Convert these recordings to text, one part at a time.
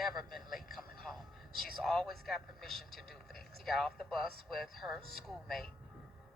never been late coming home. She's always got permission to do things. She got off the bus with her schoolmate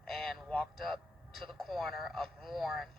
and walked up to the corner of Warren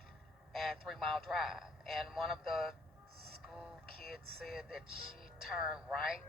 and 3 Mile Drive. And one of the school kids said that she turned right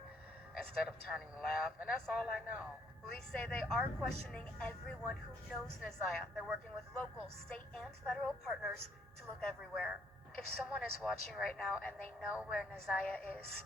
instead of turning left, and that's all I know. Police say they are questioning everyone who knows Neziah. They're working with local, state, and federal partners to look everywhere. If someone is watching right now and they know where Neziah is,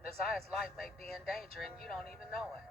Neziah's life may be in danger and you don't even know it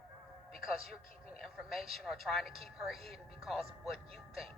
because you're keeping information or trying to keep her hidden because of what you think.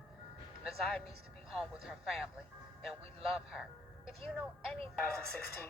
Neziah needs to be home with her family, and we love her. If you know anything... 2016.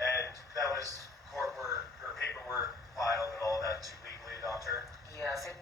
And that was court work or paperwork filed and all of that to legally adopt her? Yes, it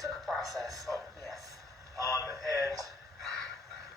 took a process. Oh. Yes. And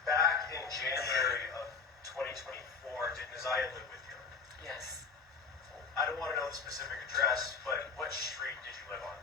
back in January of 2024, did Neziah live with you? Yes. I don't want to know the specific address, but what street did you live on?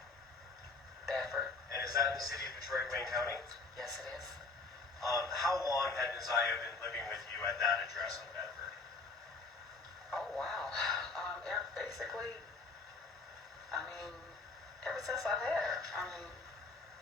Bedford. And is that in the city of Detroit, Wayne County? Yes, it is. How long had Neziah been living with you at that address in Bedford? Oh, wow. Basically, I mean, ever since I've had her.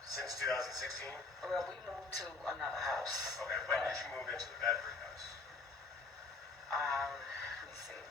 Since 2016? Well, we moved to another house. Okay, when did you move into the Bedford house? Let me see.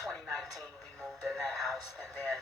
2019, we moved in that house, and then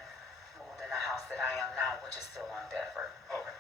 moved in the house that I am now, which is still on Bedford. Okay.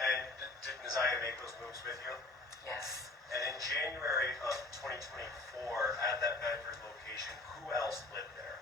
And did Neziah make those moves with you? Yes. And in January of 2024, at that Bedford location, who else lived there?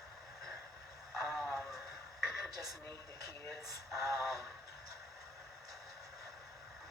Just me, the kids.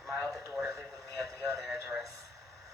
My other daughter lived with me at the other address.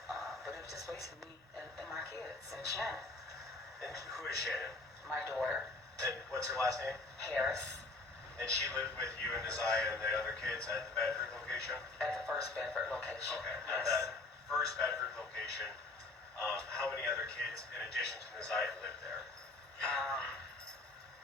But it was just basically me and my kids and Shannon. And who is Shannon? My daughter. And what's her last name? Harris. And she lived with you and Neziah and the other kids at the Bedford location? At the first Bedford location. Okay. Yes. At that first Bedford location, how many other kids in addition to Neziah lived there?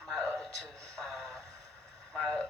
My other two, my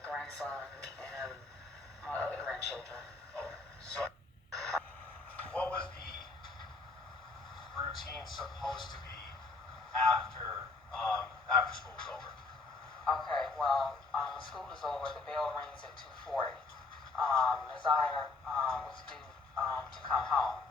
grandson and my other grandchildren. Okay. So, what was the routine supposed to be after school was over? Okay, well, when school is over, the bell rings at 2:40. Neziah was due to come home.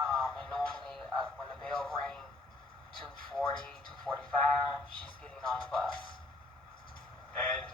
And normally when the bell rings 2:40, 2:45, she's getting on the bus. And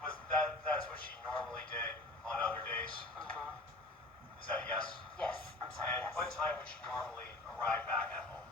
was that's what she normally did on other days? Mm-hmm. Is that a yes? Yes, I'm sorry. And Yes. what time would she normally arrive back at home?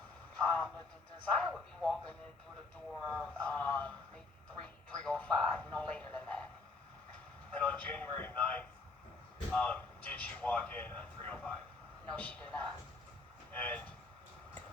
Desire would be walking in through the door maybe 3:05, no later than that. And on January 9th, did she walk in at 3:05? No, she did not. And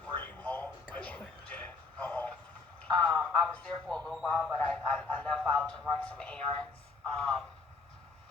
were you home when she didn't come home? I was there for a little while, but I left out to run some errands.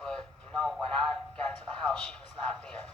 But no, when I got to the house, she was not there.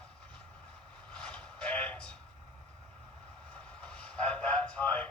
And at that time,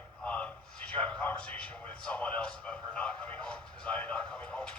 did you have a conversation with someone else about her not coming home? Neziah not coming home?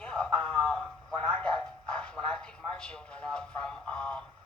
Yeah. When I picked my children up from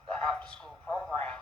the after-school program,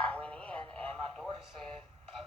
I went in and my daughter said, I'll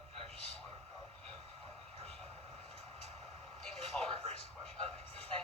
rephrase the question. Okay, so say.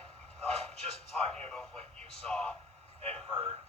Just talking about what you saw and heard,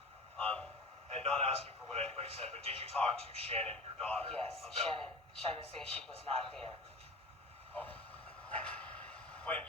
and not asking for what anybody said, but did you talk to Shannon, your daughter? yes, about Shannon said she was not there. when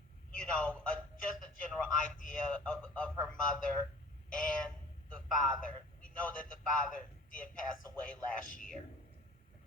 Just a general idea of her mother and the father. We know that the father did pass away last year.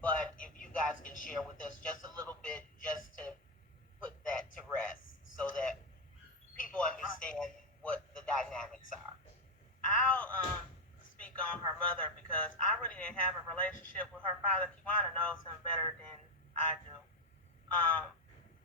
But if you guys can share with us just a little bit, just to put that to rest, so that people understand what the dynamics are. I'll speak on her mother because I really didn't have a relationship with her father. Kiwana knows him better than I do.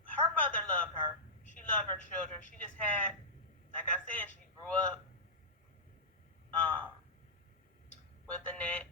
Her mother loved her. She loved her children. She just had, like I said, she grew up with Annette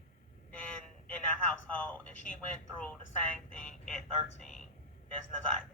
in a household, and she went through the same thing at 13 as Neziah.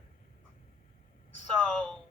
So,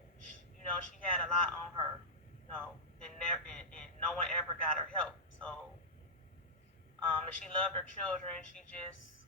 she had a lot on her, and no one ever got her help. So, and she loved her children. She just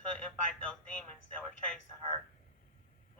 couldn't fight those demons that were chasing her.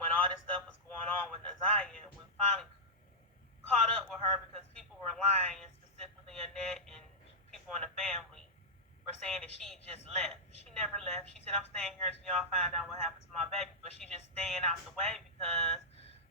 When all this stuff was going on with Naziah, we finally caught up with her because people were lying, specifically Annette and people in the family were saying that she just left. She never left. She said, I'm staying here until y'all find out what happened to my baby, but she just staying out the way because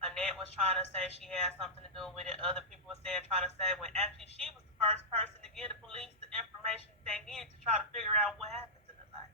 Annette was trying to say she had something to do with it. Other people were trying to say, when actually she was the first person to give the police the information they needed to try to figure out what happened to Naziah.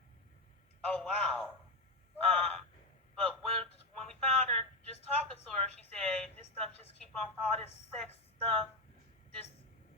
Oh, wow. But when we found her just talking to her, she said, this stuff just keep on, all this sex stuff,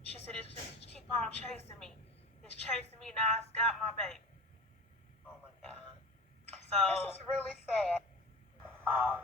she said, it's just keep on chasing me. It's chasing me, now it's got my baby. Oh, my God. So, This is really sad.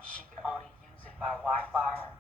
She could only use it by Wi-Fi.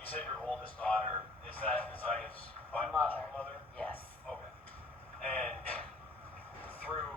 You said your oldest daughter, is that Naziah's Mother. biological mother? Yes. Okay. And through,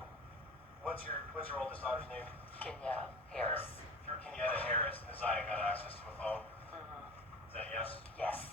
what's your oldest daughter's name? Kenya Harris. Through Kenyatta Harris, Naziah got access to a phone? Mm-hmm. Is that yes? Yes.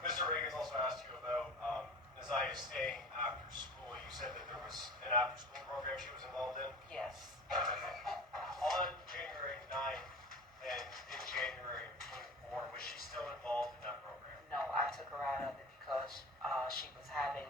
Mr. Reagan's also asked you about Naziah staying after school. You said that there was an after-school program she was involved in. Yes. On January 9th and in January 24, was she still involved in that program? No, I took her out of it because she was having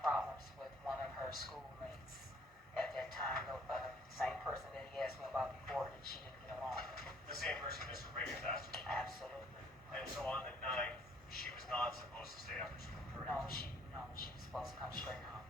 problems with one of her schoolmates at that time. The same person that he asked me about before that she didn't get along with. The same person Mr. Reagan's asked you. Absolutely. And so on the 9th, she was not supposed to stay after school, correct? No, she was supposed to come straight home.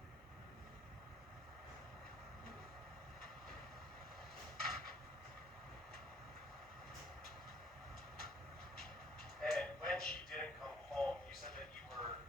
And when she didn't come home, you said that you were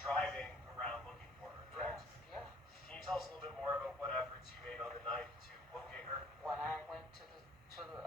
driving around looking for her, correct? Yeah. Can you tell us a little bit more about what efforts you made on the 9th to locate her? When I went to the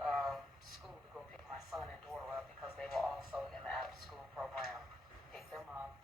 school to go pick my son and daughter up because they were also in the after school program, picked them up,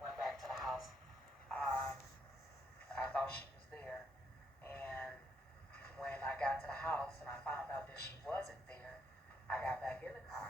went back to the house. I thought she was there, and when I got to the house and I found out that she wasn't there, I got back in the car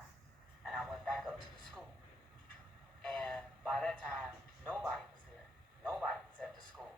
and I went back up to the school. And by that time, nobody was there. Nobody was at the school.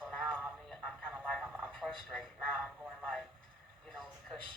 So now, I'm kind of like, I'm frustrated. Now I'm going like, because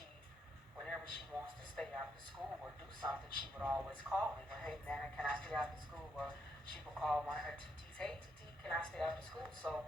whenever she wants to stay after school or do something, she would always call me. Well, hey, Nana, can I stay after school? Or she would call one of her TTs, hey, TT, can I stay after school? So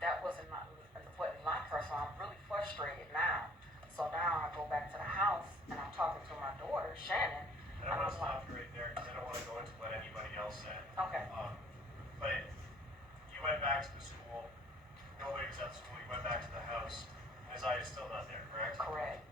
that wasn't like her, so I'm really frustrated now. So now I go back to the house and I'm talking to my daughter, Shannon. And I want to stop you right there because I don't want to go into what anybody else said. Okay. But you went back to the school. Nobody was at the school. You went back to the house. Naziah is still not there, correct? Correct.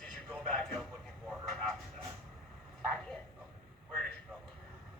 Did you go back out looking for her after that? I did. Where did you go?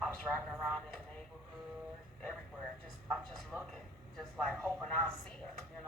I was driving around in the neighborhood, everywhere. I'm just looking, just like hoping I'll see her, Can we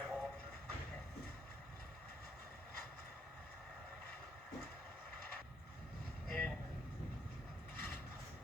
have one more picture?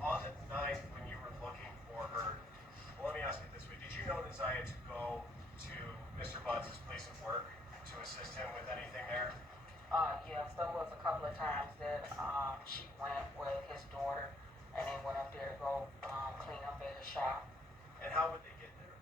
On the 9th, when you were looking for her, well, let me ask it this way. Did you know Naziah to go to Mr. Butts' place of work to assist him with anything there? Yes, there was a couple of times that she went with his daughter and they went up there to go clean up at his shop. And how would they get there?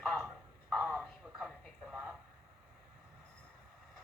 He would come and pick them up.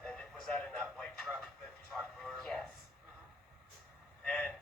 And was that in that white truck that you talked about? Yes. And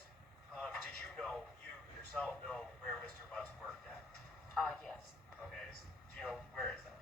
did you yourself know where Mr. Butts worked at? Yes. Okay. Do you know where is that?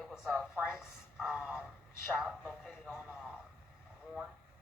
It was Frank's shop located on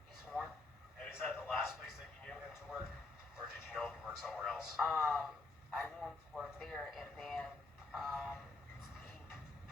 East Warren. And is that the last place that you knew him to work? Or did you know him to work somewhere else? I knew him to work there, and then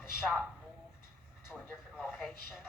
the shop moved to a different location.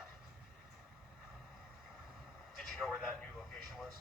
Did you know where that new location was?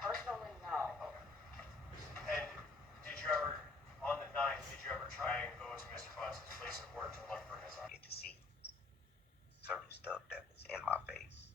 Personally, no. Okay. And did you ever, on the 9th, did you ever try and go to Mr. Butts' place of work to look for Naziah? Get to see certain stuff that was in my face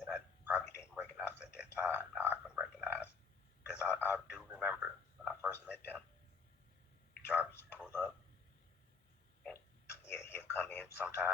that I probably didn't recognize at that time. Now I can recognize.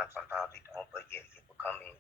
Sometimes he don't, but yet he will come in.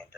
And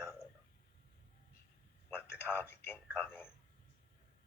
when the times he didn't come in,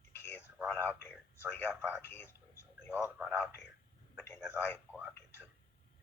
the kids run out there. So he got 5 kids, so they all run out there. But then Isaiah go out there too.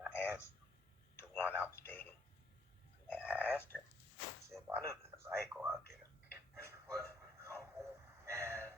And I asked the one I was dating. I asked her. I said, why doesn't Isaiah go out there? Mr. Butch would come home, and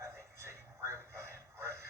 I think you said he would rarely come in, correct?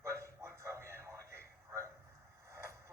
But he would come in on occasion, correct?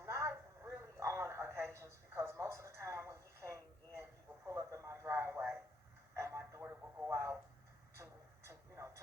Not really on occasions, because most of the time when he came in, he would pull up in my driveway, and my daughter would go out to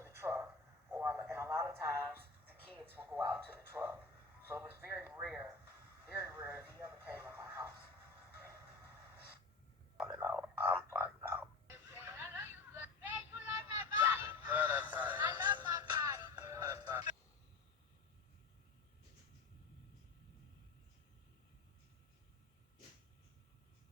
the truck, and a lot of times the kids would go out to the truck. So it was very rare if he ever came in my house. I'm finding out.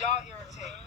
Y'all irritate.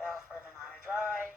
Balfour and Anna Drive,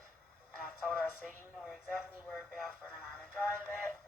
and I told her, I said, you know exactly where Balfour and Anna Drive at.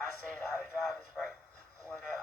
I said, Anna Drive is right where the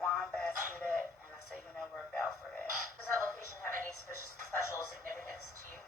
wine basket at, and I said, you know where Balfour at. Does that location have any special significance to you?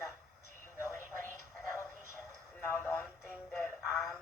No. Do you know anybody at that location? No, the only thing that I'm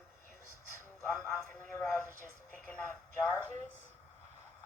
familiarized with just picking up Jarvis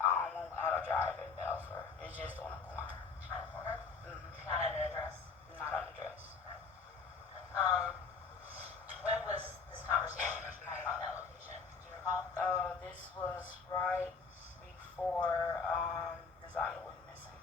out of Drive in Balfour. It's just on the corner. On the corner? Mm-hmm. Not at an address? Not on the dress. When was this conversation about that location? Do you recall? This was right before Desire went missing.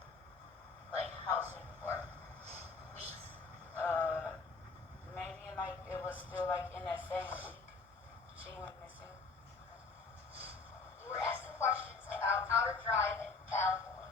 Like, how soon before? Weeks? Maybe it was still in that same week she went missing. You were asking questions about Outer Drive and Balfour.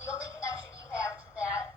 The only connection you have to that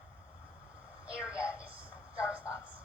area is Jarvis Butts.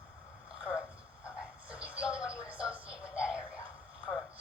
Correct. Okay, so he's the only one you would associate with that area. Correct.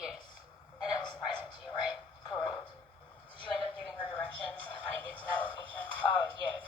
Yes. And it was surprising to you, right? Correct. Did you end up giving her directions on how to get to that location? Yes.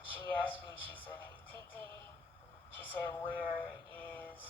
She asked me, she said, hey, Titi. She said, where is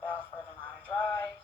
Balfour and Anna Drive?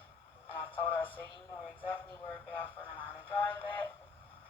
And I told her, I said, you know exactly where Balfour and Anna Drive at.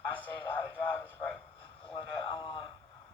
I said, Outer Drive is right where the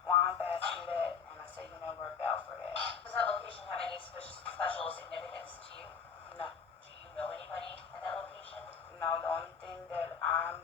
wine basket at. And I said, you know where Balfour at. Does that location have any special significance to you? No. Do you know anybody at that location? No, the only thing that I'm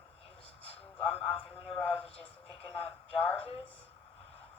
familiarized with just picking up Jarvis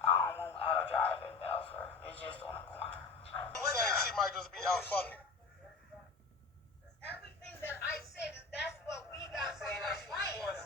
out of Drive in Balfour. It's just on the corner. She might just be out fucking. Everything that I said is that's what we got from her friends.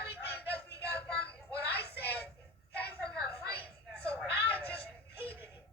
Everything that we got from what I said came from her friends. So I just repeated it.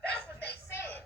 That's what they said.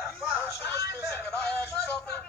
When she was missing, can I ask you something?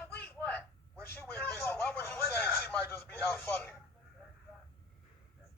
When she went missing, why would you say she might just be out fucking?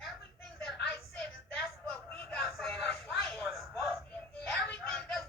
Everything that I said is that's what we got from her friends. Everything that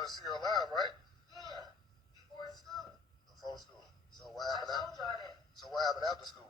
want to see her live, right? Yeah, before school. Before school. So what I happened? told y'all that. So what happened after school?